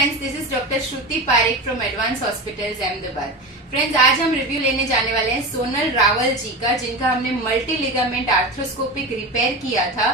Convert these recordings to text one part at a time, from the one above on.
Friends, this is doctor Shruti Parekh from advance hospitals Ahmedabad. Friends, आज हम review लेने जाने वाले हैं सोनल रावल जी का, जिनका हमने मल्टी लिगामेंट आर्थ्रोस्कोपिक रिपेयर किया था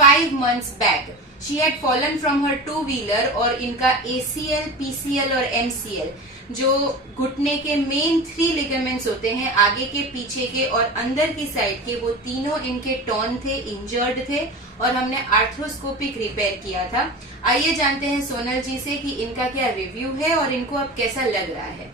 5 months back. She had fallen from her 2-wheeler और इनका ACL, PCL और MCL जो घुटने के मेन 3 लिगामेंट्स होते हैं, आगे के, पीछे के और अंदर की साइड के, वो तीनों इनके टॉर्न थे, इंजर्ड थे और हमने आर्थ्रोस्कोपिक रिपेयर किया था। आइए जानते हैं सोनल जी से कि इनका क्या रिव्यू है और इनको अब कैसा लग रहा है।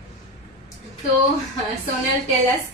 तो सोनल, टेल अस,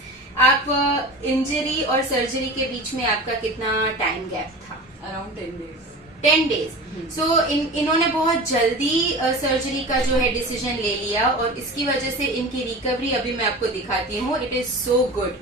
आप इंजरी और सर्जरी के बीच में आपका कितना टाइम गैप था? Around 10 days। 10 days। सो इन्होंने बहुत जल्दी सर्जरी का जो है डिसीजन ले लिया और इसकी वजह से इनकी रिकवरी अभी मैं आपको दिखाती हूँ। It is so good.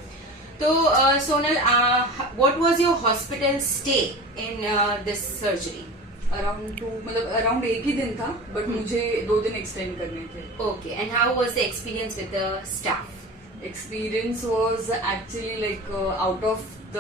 तो Sonal, what was your hospital stay in this surgery? Around एक ही दिन था, बट मुझे 2 दिन एक्सटेंड करने थे। Okay, and how was the experience with the staff? Experience was actually like out of the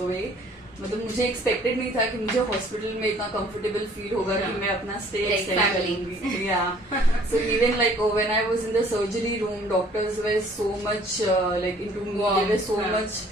way. मतलब मुझे एक्सपेक्टेड नहीं था कि मुझे हॉस्पिटल में इतना कंफर्टेबल फील होगा कि मैं अपना स्टे एक्सटेंड करूंगी। So even like when I was in the surgery room, doctors were so much like into me, they were so much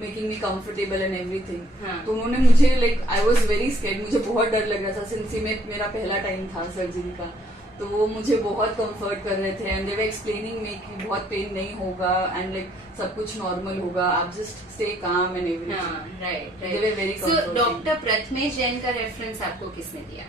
making me comfortable and everything. तो उन्होंने मुझे like I was very scared, मुझे बहुत डर लग रहा था since में मेरा पहला टाइम था सर्जरी का। तो वो मुझे बहुत कंफर्ट कर रहे थे एंड दे वर एक्सप्लेनिंग मी कि बहुत पेन नहीं होगा एंड लाइक सब कुछ नॉर्मल होगा, आप just stay calm and everything. Right. They were very comforting. So doctor Prathamesh Jain का रेफरेंस आपको किसने दिया?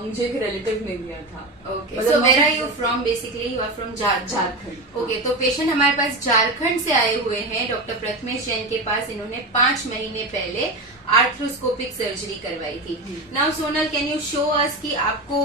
मुझे एक रिलेटिव ने दिया था। Okay, so where are you from? Basically you are from Jharkhand. Okay, तो पेशेंट हमारे पास झारखंड से आए हुए हैं डॉक्टर प्रथमेश जैन के पास। इन्होंने 5 महीने पहले आर्थ्रोस्कोपिक सर्जरी करवाई थी। Now Sonal, can you show us कि आपको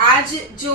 आज जो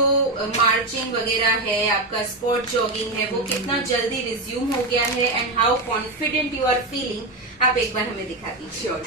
मार्चिंग वगैरह है, आपका स्पोर्ट जॉगिंग है, वो कितना जल्दी रिज्यूम हो गया है and how confident you are feeling, आप एक बार हमें दिखा दीजिए। Sure,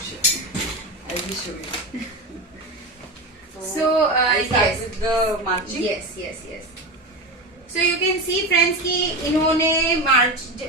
I will show you. So, yes, with the marching. yes. So you can see friends कि इन्होंने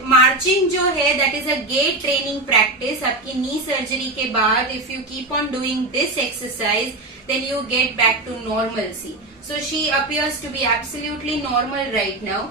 मार्चिंग जो है that is a gait training practice। आपकी नी सर्जरी के बाद if you keep on doing this exercise then you get back to normalcy। So she appears to be absolutely normal right now।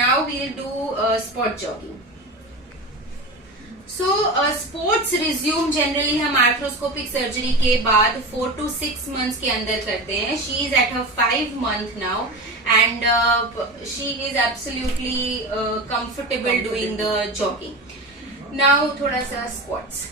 Now we'll do spot jogging। So sports resume generally हम arthroscopic surgery के बाद 4 to 6 months के अंदर करते हैं। She is at her 5 month now and she is absolutely comfortable doing the jogging. Now थोड़ा सा squats.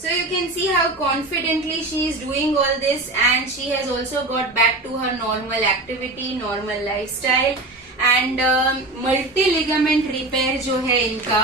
So you can see how confidently she is doing all this and she has also got back to her normal activity, normal lifestyle and multi ligament repair जो है इनका,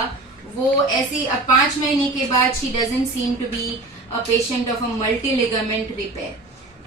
वो ऐसी 5 महीने के बाद she doesn't seem to be a patient of a multi ligament repair।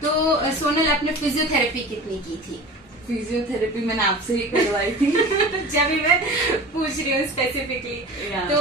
तो सोनल, आपने फिजियोथेरेपी कितनी की थी? फिजियोथेरेपी मैंने आपसे ही करवाई थी। जब भी मैं पूछ रही हूँ स्पेसिफिकली। तो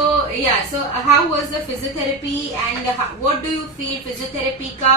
so how was the physiotherapy and what do you feel physiotherapy का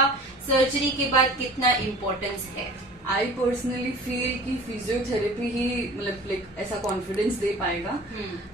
सर्जरी के बाद कितना इम्पोर्टेंस है? आई पर्सनली फील कि फिजियोथेरेपी ही मतलब लाइक ऐसा कॉन्फिडेंस दे पाएगा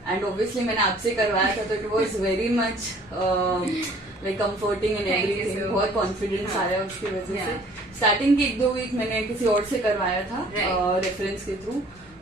एंड ऑब्वियसली मैंने आपसे करवाया था तो it was very much like comforting and everything. बहुत कॉन्फिडेंस आया उसकी वजह से। स्टार्टिंग के 1-2 वीक मैंने किसी और से करवाया था रेफरेंस के थ्रू,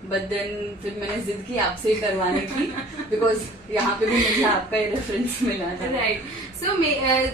बट देन फिर मैंने जिद की आपसे ही करवाने की बिकॉज यहाँ पे भी मुझे आपका ही रेफरेंस मिला था। Right. So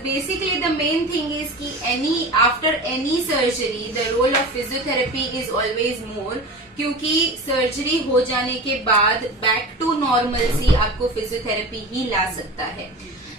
basically the main thing is कि after any surgery the role of physiotherapy is always more, क्योंकि सर्जरी हो जाने के बाद बैक टू नॉर्मलसी आपको फिजियोथेरेपी ही ला सकता है।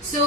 So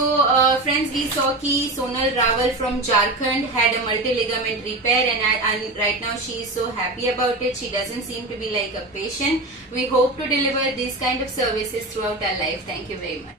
friends, we saw ki Sonal Rawal from Jharkhand had a multi-ligament repair and right now she is so happy about it. She doesn't seem to be like a patient. We hope to deliver these kind of services throughout our life. Thank you very much.